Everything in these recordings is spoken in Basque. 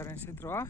Herriaren zentroa.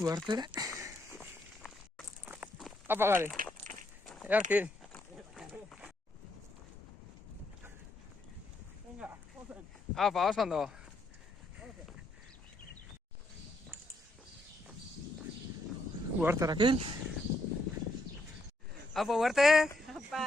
Uarte. Apa gari. Earki. Apa, oso ondo. Uarterakil. Apa Uarte? Apa.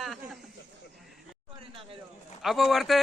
Apa Uarte?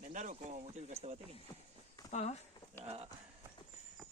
Mendaroko mutil gazte batekin.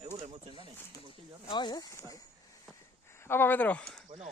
Egurre motzen dane, mutil horre. Bai, Apa, Pedro? Bueno.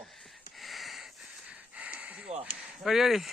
Zikoa. Hori.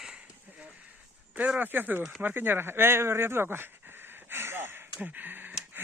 Pedro Azpiazu, Markinara. Berriatuakoa. Ba.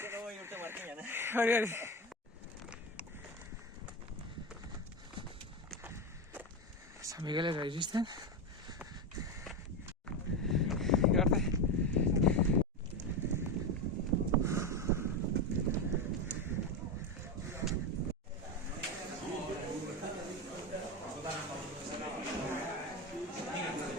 Zero goi urte markinan, Hori. San Miguelera iristen. Arte.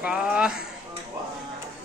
Apa.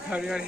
Hori.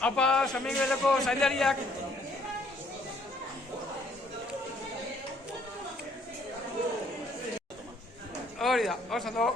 Apa, San Migueleko zaindariak. Hori da, oso ondo.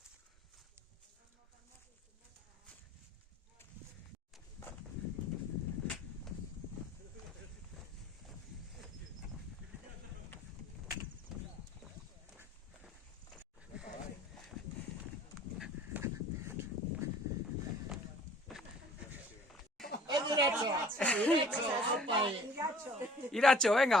Iracho, venga.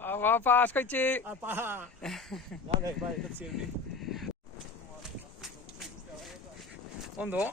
Apa, askoitzi. Apa! Bai, etortzi. Ondo.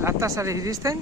Latasari iristen.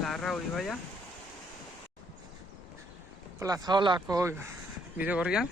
Larrau ibaia. Plazaolako bidegorrian.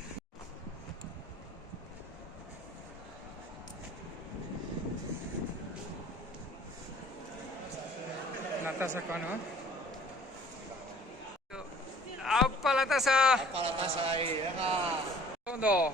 Latasakoa, no? ¡Aupa la taza! Apa la taza ahí, venga! Segundo.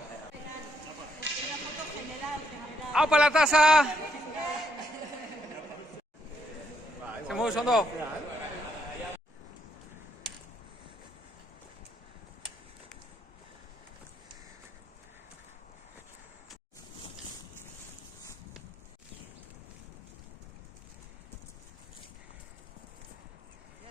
¡Aupa la taza! Se mueve sondo.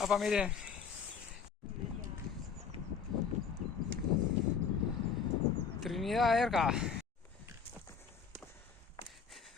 Apa, mire. Trinidad Erga.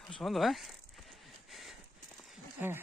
Oso ondo, Venga.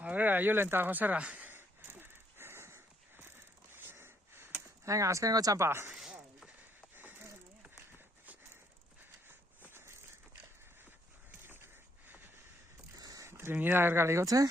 Aurrera, Julen eta Joserra. Venga, azkenengo txampa. Trinidad Ergara igotzen.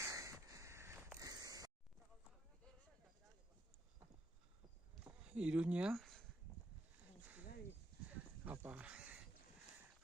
Iruña.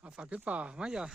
Apa, kepa, maia.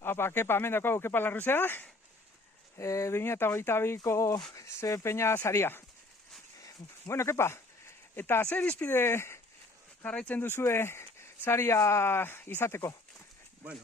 Apa, kepa, hemen daukagu Kepa Larruzea. 2022ko peña saria. Bueno, Kepa, eta zer irizpide jarraitzen duzue saria izateko? Bueno,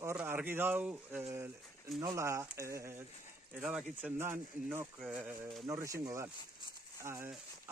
hor argi dau nola erabakitzen dan nor izango dan.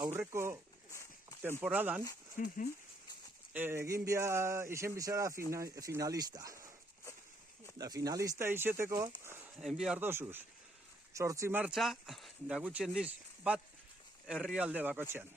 Aurreko temporadan egin izen bizara finalista. Da finalista izeteko enbiar dozuz. 8 martxa, da gutxen diz bat herrialde bakotxean.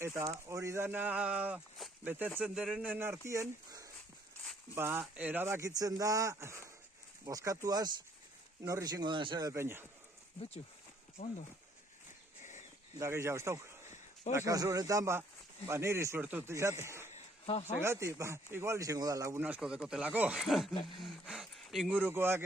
Eta hori dana betetzen derenen artien, erabakitzen da boskatuaz norri izango den zebe peña. Betxu, ondo. Da gehiago ez dau. Da kasu honetan, niri suertut izate. Zegati, igual izango da lagun asko dekotelako. Ingurukoak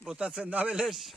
botatzen da belez.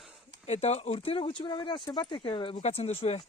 Eta urtero gutxi gara bera zenbatek bukatzen duzue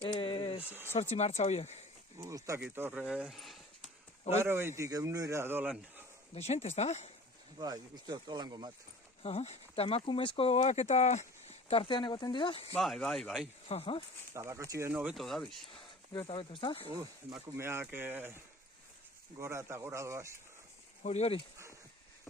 8 martxa horiek? Guztakit hor, laro behitik eunuera dolan. Dexente, ez da? Bai, uste dolango mat. Eta emakumezkoak eta tartean egoten dira? Bai. Eta bakotxi den hobeto dabiz. Gero eta beto, ez da? Emakumeak gora eta gora doaz. Hori.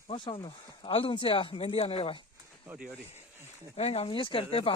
Oso ondo. Alduntzea mendian ere bai. Hori. Venga, mi esker, Kepa.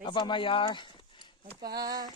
Apa, Maia. Opa,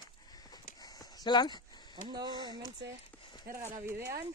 Zelan? ondo, hementxe, Ergara bidean,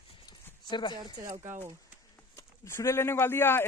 Zer da? hortxe daukagu. Zure lehenengo aldia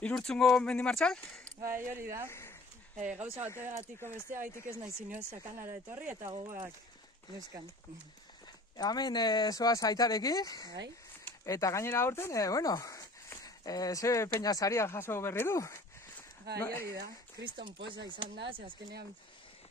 Irurtzungo mendi martxan? Bai, hori da. Gauza bategatiko besteagaitik ez nahi zinioz sakanara etorri eta gogoak neuzkan. Hemen zoaz aitarekin, Bai, eta gainera aurten, ze peña saria jaso berri du. bai, hori da. Kriston poza izan da, ze azkenean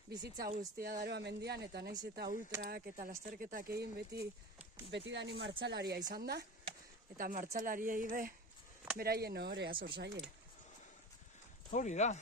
bizitza guztia daroa mendian, eta naiz eta ultrak eta lasterketak egin beti dani martxalaria izan da, eta martxalariei beraien ohorea zor zaie. Hori da.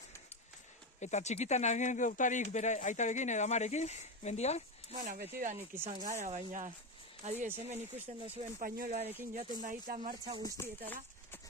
Eta txikitan anekdotarik bere aitarekin edo amarekin, mendian? Bueno, beti danik izan gara, baina adibidez hemen ikusten dozuen pañueloarekin joaten da aita martxa guztietara,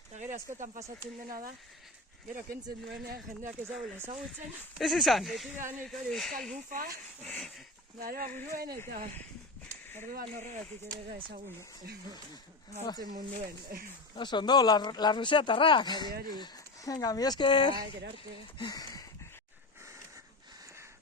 eta gero askotan pasatzen dena da, gero kentzen duenean jendeak ez dagoela ezagutzen. Ez izan? Beti danik hori euskal bufa, daroa buruen eta orduan horregatik ere da ezagun. Martzen munduen. Oso ondo, Larruzea tarrak. Hori. Venga, mi esker. Bai, gero arte.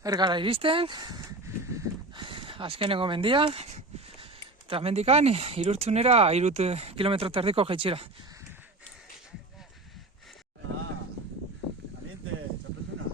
Ergara iristen, azkenengo mendia, eta mendikan Irurtzunera 3 kilometro terdiko jaitsira. Caliente, txapeltuna.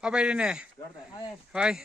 Apa, Irene? Bai.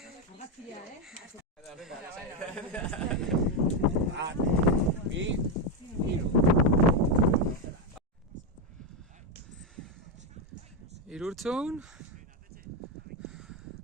Irurtzun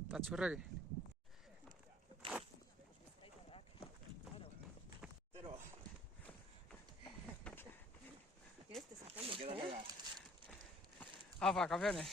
eta Txurregi. Apa, campeones.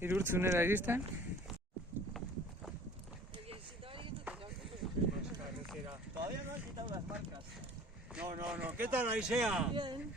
Irurtzunera iristen. Todavía no han quitado las marcas. No. ¿Qué tal, Aisea? Bien.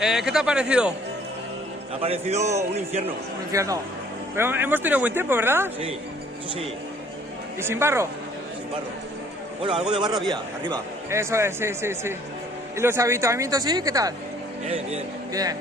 ¿Qué te ha parecido? Me ha parecido un infierno. Un infierno. Pero hemos tenido buen tiempo, ¿verdad? Sí, eso sí, Y sin barro. sin barro. Bueno, algo de barro había, arriba. Eso es, sí, sí, sí. ¿Y los habituamientos sí? ¿Qué tal? Bien, bien. Bien.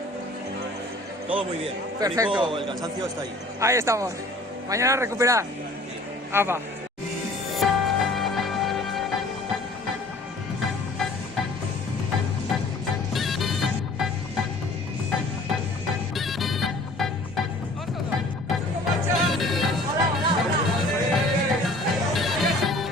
Todo muy bien. Perfecto. Lo único, el cansancio está ahí. Ahí estamos. Mañana a recuperar. Apa.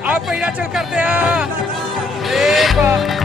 ¡Apa, iratxo elkartea! Epa!